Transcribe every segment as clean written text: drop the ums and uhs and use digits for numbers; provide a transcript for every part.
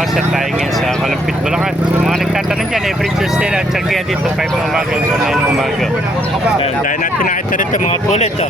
master tayo ngayon sa Kalampit, Bulacan. Sa mga nagtatanong dyan, every Tuesday na tsangkaya dito, 5 ng umaga, 9 ng umaga. Dahil natin nakita rito mga pulit. Oh.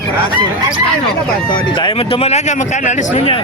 Dahil mo dumalaga, magkano alis mo niya?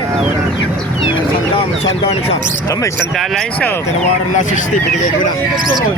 Sandaan isa. May sandala isa. Oh. Tinawaran na 60, binigay ko na.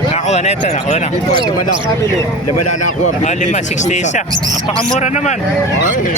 Nakuha na ito, nakuha na. Lima na nakuha. 5, 60 isa. Napakamura naman. Ay,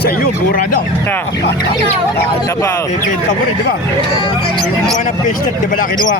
sa iyo, mura daw. Ta. Ito pa. Oh. Pinta mo rin, di ba? Yung mga na-pasted, di ba na kinuha?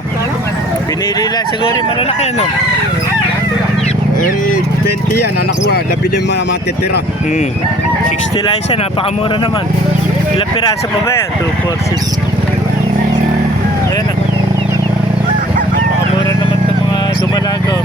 Pinili lang siguro yung malalaki, no? Eh, 20 yan, anak ko, nabili mga matitira. 60 lang isa, napakamura naman. Ilang piraso pa ba yan? 2, 4, 6. Ayan na. Napakamura naman itong mga dumalago.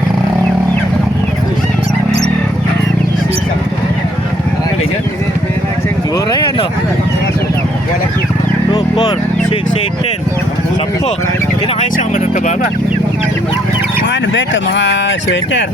Mura yan, no? 2, 4, 6, 8, 10. 10. Kinakaisa ka mo ito baba. Mga ano ba ito? Mga sweater.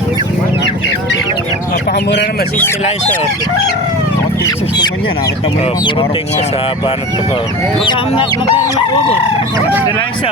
Napakamura naman. 60 lang isa. Mga Texas naman yan, nakita mo naman. Puro Texas sa banat to ko. Magkano nakuha mo? 60 lang isa.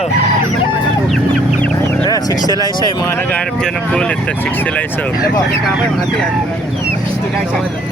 Ayan, 60 lang isa. Yung mga naghahanap dyan ng bullet. 60 lang isa.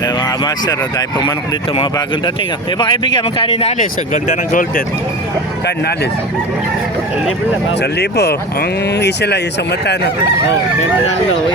Eh, mga master, dahil pumanok dito, mga bagong dating. Eh, baka ibigyan, magkano inaalis? Ganda ng golden. Kan inaalis? 1,000 Ang isa lang, isang mata, no?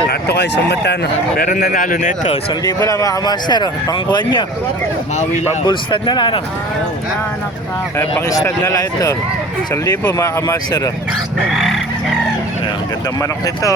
Nato ka, isang mata, no? Pero nanalo na ito. 1,000 lang, mga master, oh. Pangkuhan nyo. Pang-bullstad na lang, no? Pang-stud na lang ito. 1,000, mga master, oh. Ayan, gandang manok nito.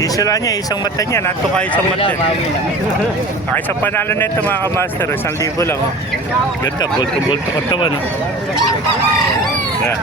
Isula niya, isang mata niya. Nato ka isang mata. Ay, sa panalo na ito mga kamaster, 1,000 lang. Oh. Ganda, bulto-bulto katawan. Oh. Ayan.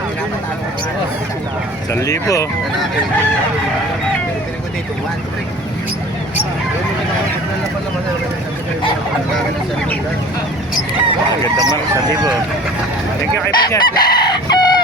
1,000. Oh. Ganda manok, 1,000. Thank you, kaibigan.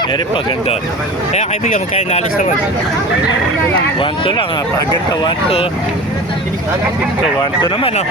Eri pa, ganda. Kaya kaibigan, magkaya naalis naman. 1-2 lang, napakaganda. 1-2. Ito, 1-2 naman, oh.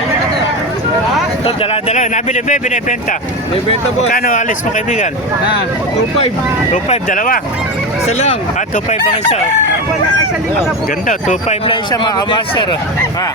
Ito, dala-dala. Nabili ba, binibenta? Ibenta po. Kano alis mo, kaibigan? 2.5. 2.5, dalawa. Isa lang. 2.5 ang isa, oh. Ganda, 2.5 lang isa, mga kamaster, oh. Ha?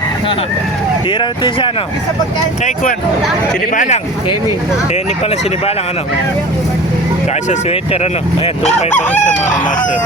Hiraw ito siya, no? Take one. Sinibalang. Kenny pala, sinibalang, ano? Kaya sweater, ano? Ayan, 2.5 lang isa, mga kamaster.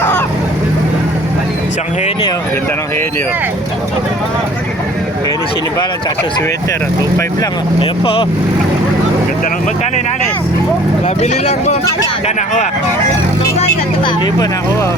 Isang henny, oh. Ganda ng henny, oh. Henny sinibalang, kaya sweater. 2.5 lang, oh. Ayan po, oh. Ganda ng magkano inalis? Nabili lang po. Kaya nakuha. Bigay na, diba? Hindi po, nakuha, oh.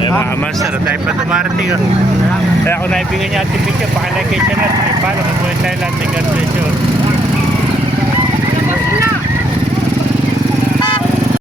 Ayan, mga kamaster, tayo pa dumarating, oh. Kaya kung naibigyan niya ating picture, pakilagay siya natin. Paano kung buhay tayo lahat, God bless you.